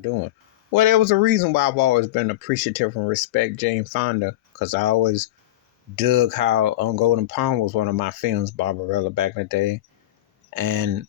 Doing? Well, there was a reason why I've always been appreciative and respect Jane Fonda, because I always dug how On Golden Pond was one of my films, Barbarella, back in the day. And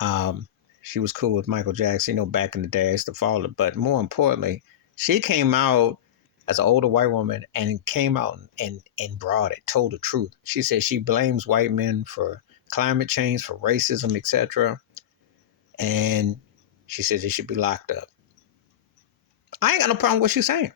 um, she was cool with Michael Jackson, back in the day, I used to follow it. But more importantly, she came out as an older white woman and came out and brought it, told the truth. She said she blames white men for climate change, for racism, etc. And she said they should be locked up. I ain't got no problem with what she's saying.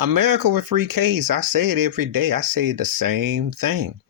America with three Ks, I say it every day. I say the same thing.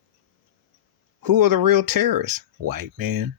Who are the real terrorists? White men.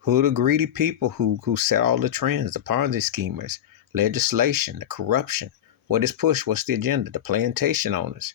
Who are the greedy people who set all the trends, the Ponzi schemers, legislation, the corruption? What is pushed? What's the agenda? The plantation owners.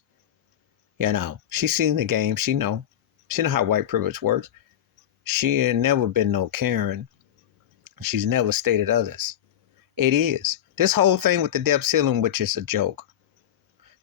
She's seen the game. She know. She know how white privilege works. She ain't never been no Karen. She's never stated others. It is. This whole thing with the debt ceiling, which is a joke.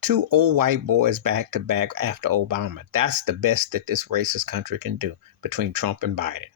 Two old white boys back to back after Obama. That's the best that this racist country can do between Trump and Biden.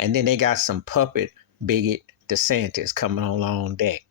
And then they got some puppet bigot DeSantis coming along deck.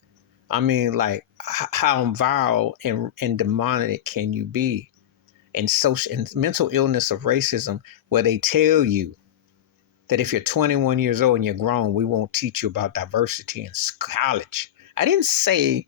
I mean, like, how vile and demonic can you be in social and mental illness of racism, where they tell you that if you're 21 years old and you're grown, we won't teach you about diversity in college. I didn't say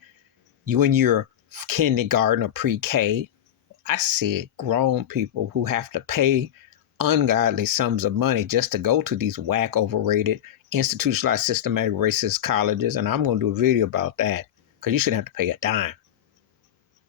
you in your kindergarten or pre-K. I said grown people who have to pay ungodly sums of money just to go to these whack, overrated, institutionalized, systematic racist colleges. And I'm going to do a video about that, because you shouldn't have to pay a dime.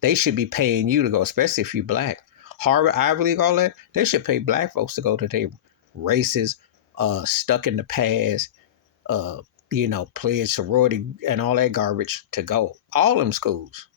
They should be paying you to go, especially if you're black. Harvard, Ivy League, all that. They should pay black folks to go to their racist, stuck in the past, pledge sorority and all that garbage to go. All them schools.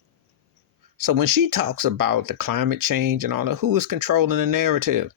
So when she talks about the climate change and all that, who is controlling the narrative?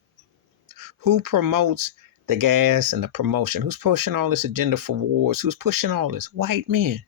Who promotes the gas and the promotion? Who's pushing all this agenda for wars? Who's pushing all this? White men.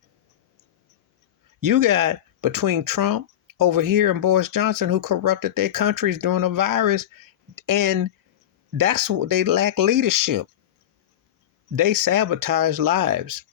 You got between Trump over here and Boris Johnson, who corrupted their countries during a virus, and that's what they lack leadership. They sabotage lives.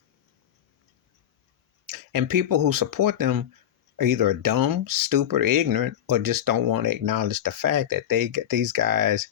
And people who support them are either dumb, stupid, or ignorant, or just don't want to acknowledge the fact that these guys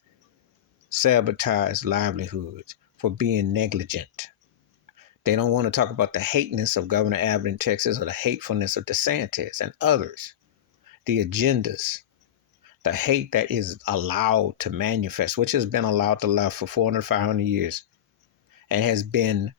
sabotage livelihoods for being negligent. They don't want to talk about the hateness of Governor Abbott in Texas, or the hatefulness of DeSantis and others, the agendas, the hate that is allowed to manifest, which has been allowed to last for 400, 500 years, and has been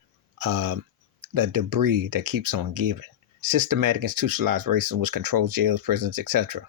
the debris that keeps on giving. Systematic institutionalized racism, which controls jails, prisons, etc.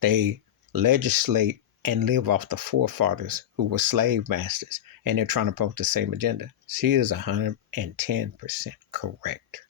They legislate and live off the forefathers who were slave masters, and they're trying to promote the same agenda. She is 110% correct.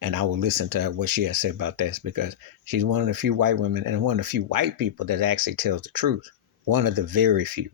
And I will listen to what she has said about this, because she's one of the few white women and one of the few white people that actually tells the truth. One of the very few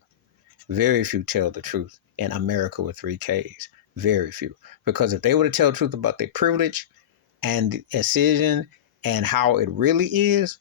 tell the truth in America with three Ks. Very few. Because if they were to tell the truth about their privilege and decision and how it really is,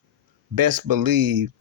best believe,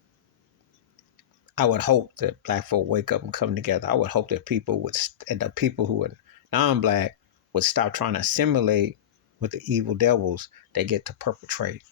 I would hope that black folk wake up and come together. I would hope that the people who are non-black would stop trying to assimilate with the evil devils that get to perpetrate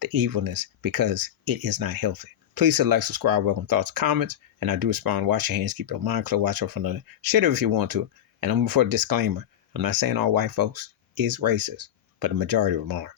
the evilness, because it is not healthy. Please hit like, subscribe, welcome thoughts, comments, and I do respond. Wash your hands, keep your mind clear, watch out for another. Share it if you want to. And I'm before a disclaimer. I'm not saying all white folks is racist, but the majority of them are.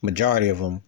Majority of them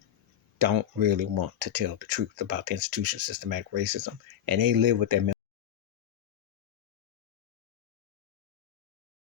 don't really want to tell the truth about the institution of systematic racism, and they live with that